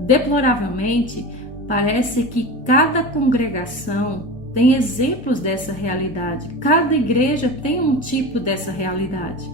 Deploravelmente, parece que cada congregação tem exemplos dessa realidade. Cada igreja tem um tipo dessa realidade.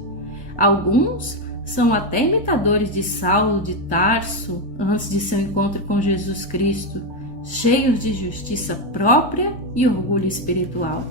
Alguns são até imitadores de Saulo de Tarso antes de seu encontro com Jesus Cristo, cheios de justiça própria e orgulho espiritual.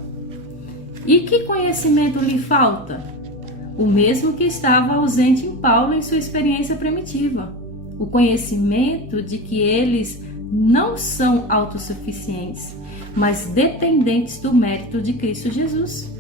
E que conhecimento lhe falta? O mesmo que estava ausente em Paulo em sua experiência primitiva. O conhecimento de que eles não são autossuficientes, mas dependentes do mérito de Cristo Jesus.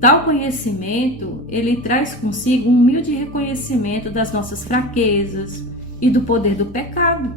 Tal conhecimento, ele traz consigo um humilde reconhecimento das nossas fraquezas e do poder do pecado,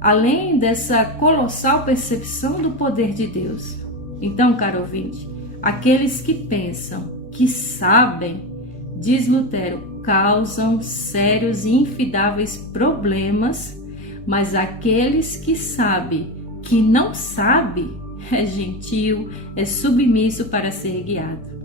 além dessa colossal percepção do poder de Deus. Então, caro ouvinte, aqueles que pensam que sabem, diz Lutero, causam sérios e infidáveis problemas, mas aqueles que sabem que não sabe é gentil, é submisso para ser guiado.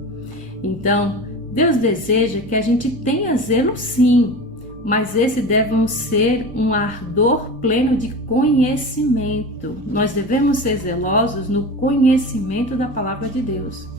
Então, Deus deseja que a gente tenha zelo sim, mas esse deve ser um ardor pleno de conhecimento. Nós devemos ser zelosos no conhecimento da palavra de Deus.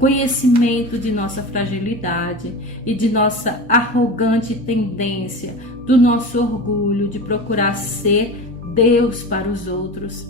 Conhecimento de nossa fragilidade e de nossa arrogante tendência, do nosso orgulho de procurar ser Deus para os outros.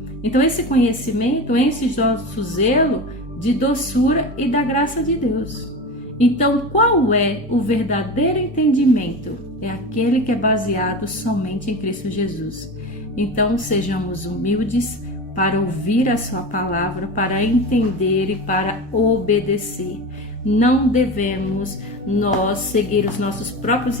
Então esse conhecimento enche nosso zelo de doçura e da graça de Deus. Então qual é o verdadeiro entendimento? É aquele que é baseado somente em Cristo Jesus. Então sejamos humildes para ouvir a sua palavra, para entender e para obedecer. Não devemos nós seguir os nossos próprios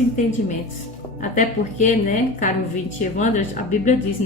entendimentos. Até porque, caro ouvinte Evandro, a Bíblia diz,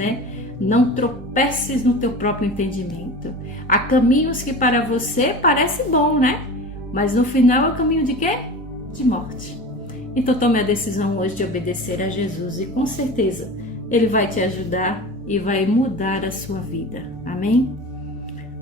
não tropeces no teu próprio entendimento. Há caminhos que para você parece bom, mas no final é o caminho de quê? De morte. Então tome a decisão hoje de obedecer a Jesus e com certeza Ele vai te ajudar e vai mudar a sua vida. Amém?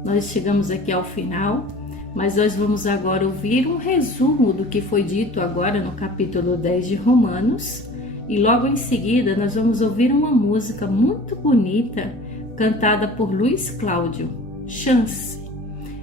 Nós chegamos aqui ao final, mas nós vamos agora ouvir um resumo do que foi dito agora no capítulo 10 de Romanos, e logo em seguida nós vamos ouvir uma música muito bonita cantada por Luiz Cláudio, Chance.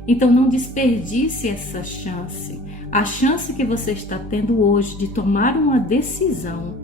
Então não desperdice essa chance, a chance que você está tendo hoje de tomar uma decisão,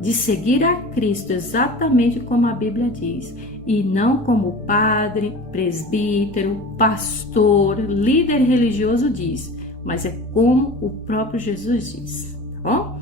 de seguir a Cristo exatamente como a Bíblia diz, e não como padre, presbítero, pastor, líder religioso diz, mas é como o próprio Jesus diz, tá bom?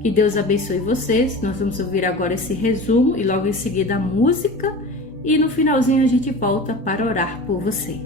Que Deus abençoe vocês. Nós vamos ouvir agora esse resumo e logo em seguida a música, e no finalzinho a gente volta para orar por você.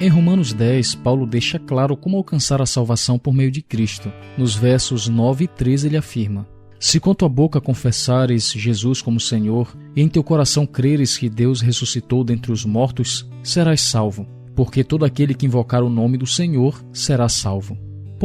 Em Romanos 10, Paulo deixa claro como alcançar a salvação por meio de Cristo. Nos versos 9 e 13 ele afirma: Se com tua boca confessares Jesus como Senhor, e em teu coração creres que Deus ressuscitou dentre os mortos, serás salvo, porque todo aquele que invocar o nome do Senhor será salvo.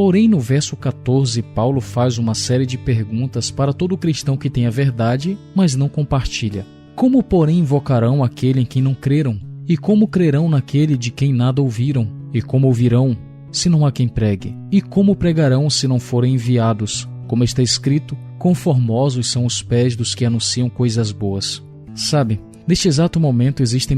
Porém, no verso 14, Paulo faz uma série de perguntas para todo cristão que tem a verdade, mas não compartilha. Como, porém, invocarão aquele em quem não creram? E como crerão naquele de quem nada ouviram? E como ouvirão, se não há quem pregue? E como pregarão se não forem enviados? Como está escrito, conformosos são os pés dos que anunciam coisas boas. Sabe, neste exato momento existem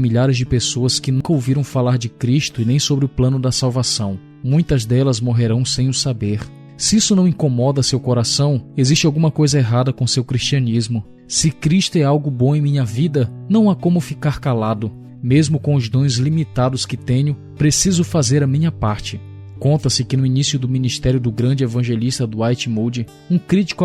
milhares de pessoas que nunca ouviram falar de Cristo e nem sobre o plano da salvação. Muitas delas morrerão sem o saber. Se isso não incomoda seu coração, existe alguma coisa errada com seu cristianismo. Se Cristo é algo bom em minha vida, não há como ficar calado. Mesmo com os dons limitados que tenho, preciso fazer a minha parte. Conta-se que no início do ministério do grande evangelista Dwight Moody, um crítico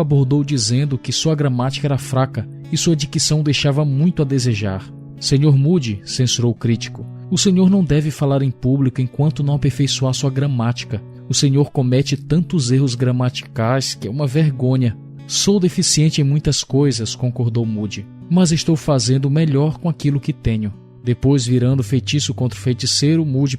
abordou dizendo que sua gramática era fraca e sua dicção deixava muito a desejar. Senhor Moody, censurou o crítico, o senhor não deve falar em público enquanto não aperfeiçoar sua gramática. O senhor comete tantos erros gramaticais que é uma vergonha. Sou deficiente em muitas coisas, concordou Moody, mas estou fazendo o melhor com aquilo que tenho. Depois, virando feitiço contra o feiticeiro, Moody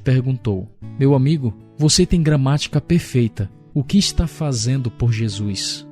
perguntou: meu amigo, você tem gramática perfeita. O que está fazendo por Jesus?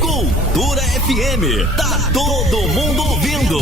Cultura FM. Tá todo mundo ouvindo.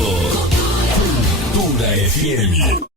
Cultura FM.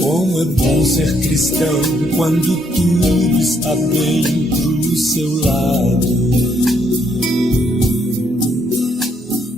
Como é bom ser cristão quando tudo está bem pro seu lado.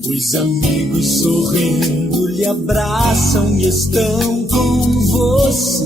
Os amigos sorrindo lhe abraçam e estão com você.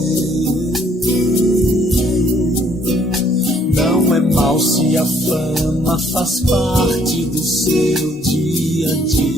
Não é mal se a fama faz parte do seu dia a dia.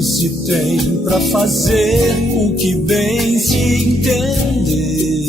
Se tem pra fazer o que bem se entender.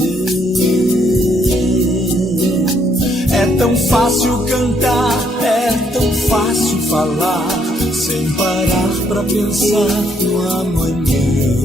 É tão fácil cantar, é tão fácil falar, sem parar pra pensar no amanhã,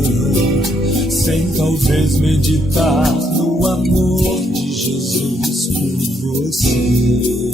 sem talvez meditar no amor de Jesus por você.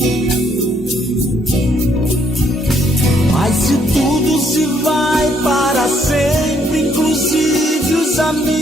Mas se tudo se vai para sempre, inclusive os amigos,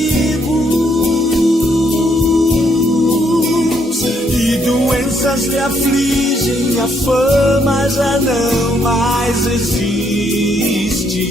e doenças lhe afligem, a fama já não mais existe.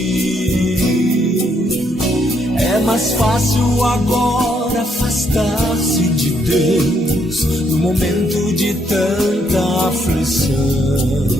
É mais fácil agora afastar-se de Deus no momento de tanta aflição.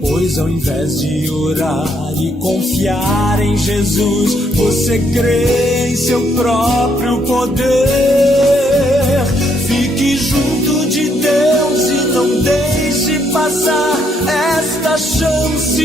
Pois ao invés de orar e confiar em Jesus, você crê em seu próprio poder. Fique junto de Deus e não deixe passar esta chance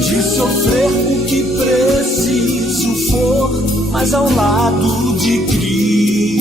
de sofrer o que preciso for, mas ao lado de Cristo.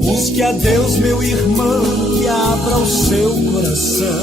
Busque a Deus, meu irmão, e abra o seu coração.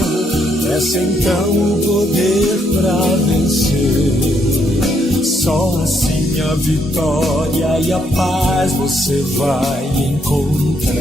Peça então o poder pra vencer. Só assim a vitória e a paz você vai encontrar.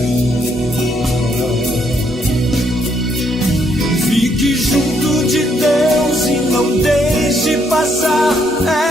Fique junto de Deus e não deixe passar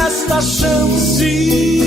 esta chance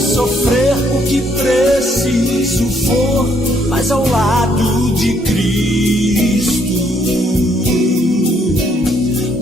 sofrer o que preciso for, mas ao lado de Cristo.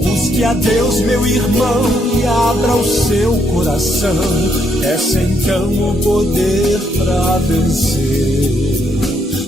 Busque a Deus, meu irmão, e abra o seu coração. Peça então o poder pra vencer.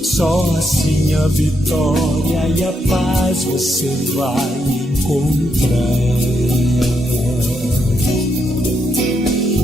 Só assim a vitória e a paz você vai encontrar.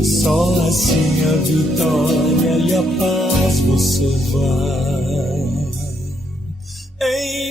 Só assim a vitória e a paz você vai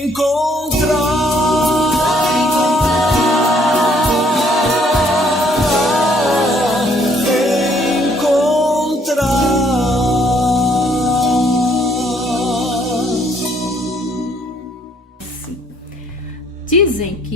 encontrar.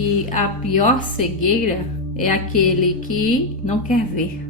que a pior cegueira é aquele que não quer ver,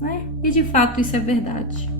né? E de fato isso é verdade.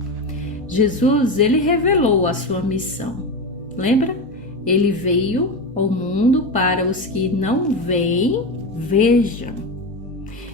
Jesus, ele revelou a sua missão. Lembra? Ele veio ao mundo para os que não veem, vejam.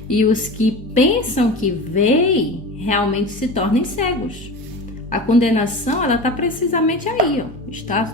E os que pensam que veem, realmente se tornem cegos. A condenação, ela está precisamente aí, ó. Está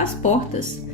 às portas.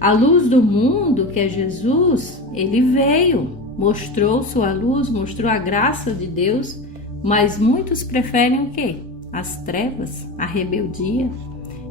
A luz do mundo, que é Jesus, ele veio, mostrou sua luz, mostrou a graça de Deus, mas muitos preferem o quê? As trevas, a rebeldia.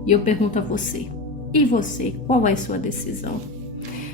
E eu pergunto a você, e você, qual é a sua decisão?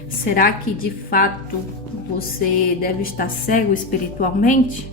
Será que de fato você deve estar cego espiritualmente?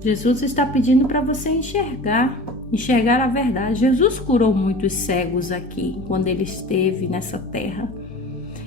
Jesus está pedindo para você enxergar a verdade. Jesus curou muitos cegos aqui, quando ele esteve nessa terra.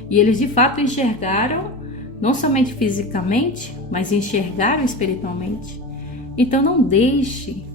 E eles de fato enxergaram, não somente fisicamente, mas enxergaram espiritualmente. Então não deixe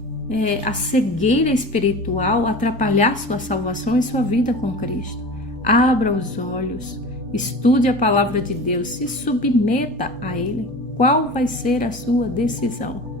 a cegueira espiritual atrapalhar sua salvação e sua vida com Cristo. Abra os olhos, estude a palavra de Deus, se submeta a Ele. Qual vai ser a sua decisão?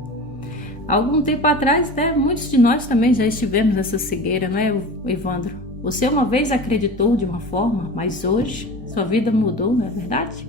Algum tempo atrás, muitos de nós também já estivemos nessa cegueira, não é, Evandro? Você uma vez acreditou de uma forma, mas hoje sua vida mudou, não é verdade?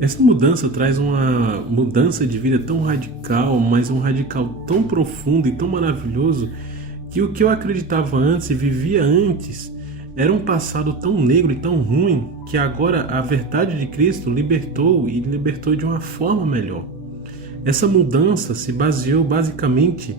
Essa mudança traz uma mudança de vida tão radical, mas um radical tão profundo e tão maravilhoso, que o que eu acreditava antes e vivia antes era um passado tão negro e tão ruim, que agora a verdade de Cristo libertou e libertou de uma forma melhor. Essa mudança se baseou basicamente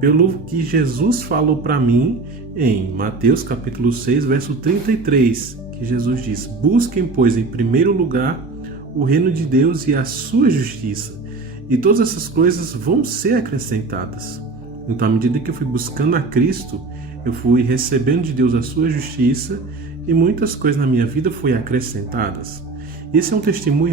pelo que Jesus falou para mim em Mateus capítulo 6, verso 33, que Jesus diz: busquem, pois, em primeiro lugar o reino de Deus e a sua justiça, e todas essas coisas vão ser acrescentadas. Então, à medida que eu fui buscando a Cristo, eu fui recebendo de Deus a sua justiça, e muitas coisas na minha vida foram acrescentadas. Esse é um testemunho,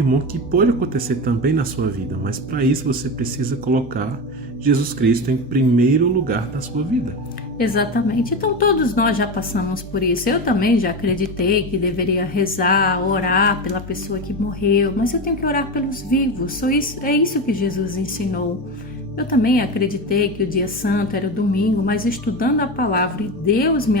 irmão, que pode acontecer também na sua vida, mas para isso você precisa colocar Jesus Cristo em primeiro lugar da sua vida. Exatamente. Então todos nós já passamos por isso. Eu também já acreditei que deveria rezar, orar pela pessoa que morreu, mas eu tenho que orar pelos vivos. É isso que Jesus ensinou. Eu também acreditei que o dia santo era o domingo, mas estudando a palavra e Deus me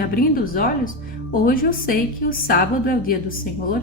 abrindo os olhos, hoje eu sei que o sábado é o dia do Senhor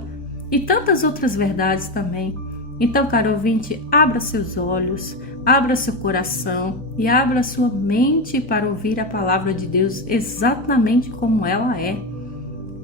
e tantas outras verdades também. Então, caro ouvinte, abra seus olhos, abra seu coração e abra sua mente para ouvir a palavra de Deus exatamente como ela é.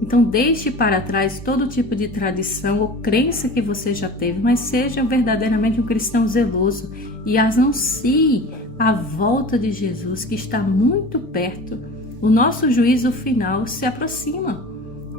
Então deixe para trás todo tipo de tradição ou crença que você já teve, mas seja verdadeiramente um cristão zeloso e anuncie a volta de Jesus, que está muito perto. O nosso juízo final se aproxima.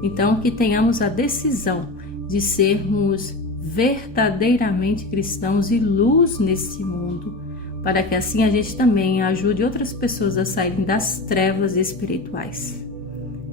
Então que tenhamos a decisão de sermos verdadeiramente cristãos e luz nesse mundo, para que assim a gente também ajude outras pessoas a saírem das trevas espirituais.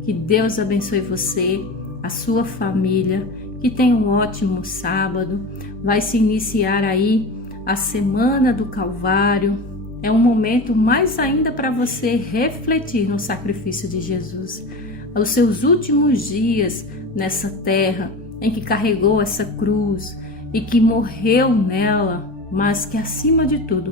Que Deus abençoe você, a sua família, que tenha um ótimo sábado. Vai se iniciar aí a Semana do Calvário. É um momento mais ainda para você refletir no sacrifício de Jesus. Os seus últimos dias nessa terra, em que carregou essa cruz e que morreu nela, mas que acima de tudo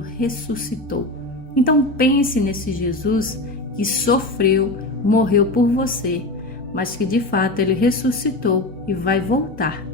ressuscitou. Então pense nesse Jesus que sofreu, morreu por você, mas que de fato ele ressuscitou e vai voltar.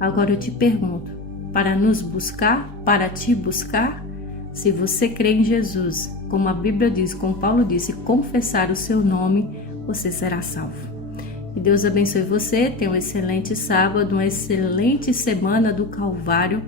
Agora eu te pergunto, para nos buscar, para te buscar, se você crê em Jesus, como a Bíblia diz, como Paulo disse, confessar o seu nome, você será salvo. Que Deus abençoe você, tenha um excelente sábado, uma excelente semana do Calvário.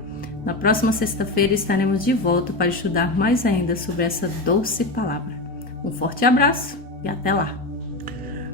Na próxima sexta-feira estaremos de volta para estudar mais ainda sobre essa doce palavra. Um forte abraço e até lá.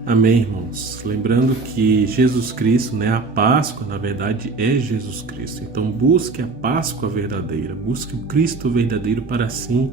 Amém, irmãos. Lembrando que Jesus Cristo, a Páscoa, na verdade, é Jesus Cristo. Então busque a Páscoa verdadeira, busque o Cristo verdadeiro para assim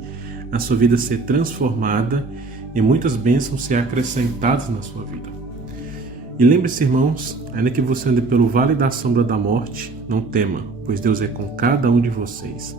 a sua vida ser transformada e muitas bênçãos ser acrescentadas na sua vida. E lembre-se, irmãos, ainda que você ande pelo vale da sombra da morte, não tema, pois Deus é com cada um de vocês.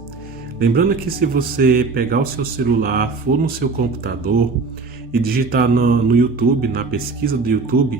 Lembrando que se você pegar o seu celular, for no seu computador e digitar no YouTube, na pesquisa do YouTube,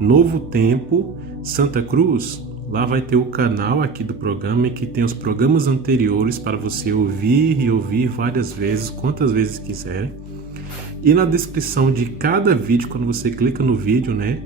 Novo Tempo Santa Cruz, Lá vai ter o canal aqui do programa, que tem os programas anteriores para você ouvir e ouvir várias vezes, quantas vezes quiser. E na descrição de cada vídeo, quando você clica no vídeo, né,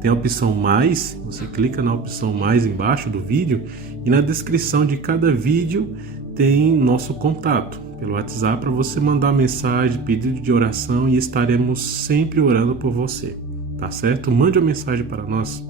tem a opção mais, você clica na opção mais embaixo do vídeo, e na descrição de cada vídeo tem nosso contato pelo WhatsApp para você mandar mensagem, pedido de oração, e estaremos sempre orando por você, tá certo? Mande uma mensagem para nós.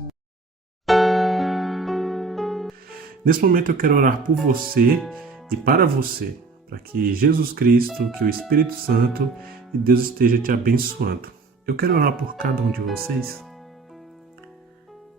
Nesse momento eu quero orar por você e para você, para que Jesus Cristo, que o Espírito Santo e Deus esteja te abençoando. Eu quero orar por cada um de vocês.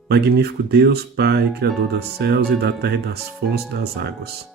Magnífico Deus, Pai, Criador dos céus e da terra e das fontes das águas.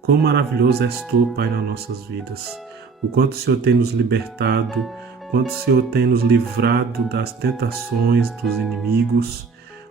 Quão maravilhoso és Tu, Pai, nas nossas vidas. O quanto o Senhor tem nos libertado, o quanto o Senhor tem nos livrado das tentações dos inimigos.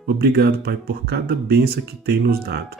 Obrigado, Pai, por cada bênção que tem nos dado.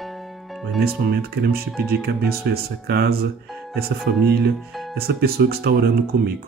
Mas nesse momento queremos te pedir que abençoe essa casa, essa família, essa pessoa que está orando comigo.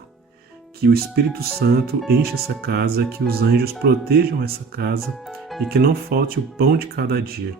Que o Espírito Santo enche essa casa, que os anjos protejam essa casa e que não falte o pão de cada dia,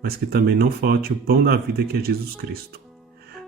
mas que também não falte o pão da vida, que é Jesus Cristo.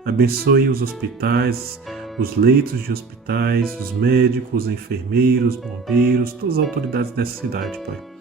Abençoe os hospitais, os leitos de hospitais, os médicos, os enfermeiros, bombeiros, todas as autoridades dessa cidade, Pai.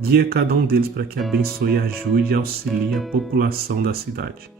Guia cada um deles para que abençoe, ajude e auxilie a população da cidade.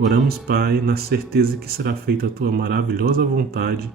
Oramos, Pai, na certeza que será feita a Tua maravilhosa vontade.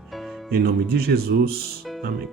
Em nome de Jesus. Amém.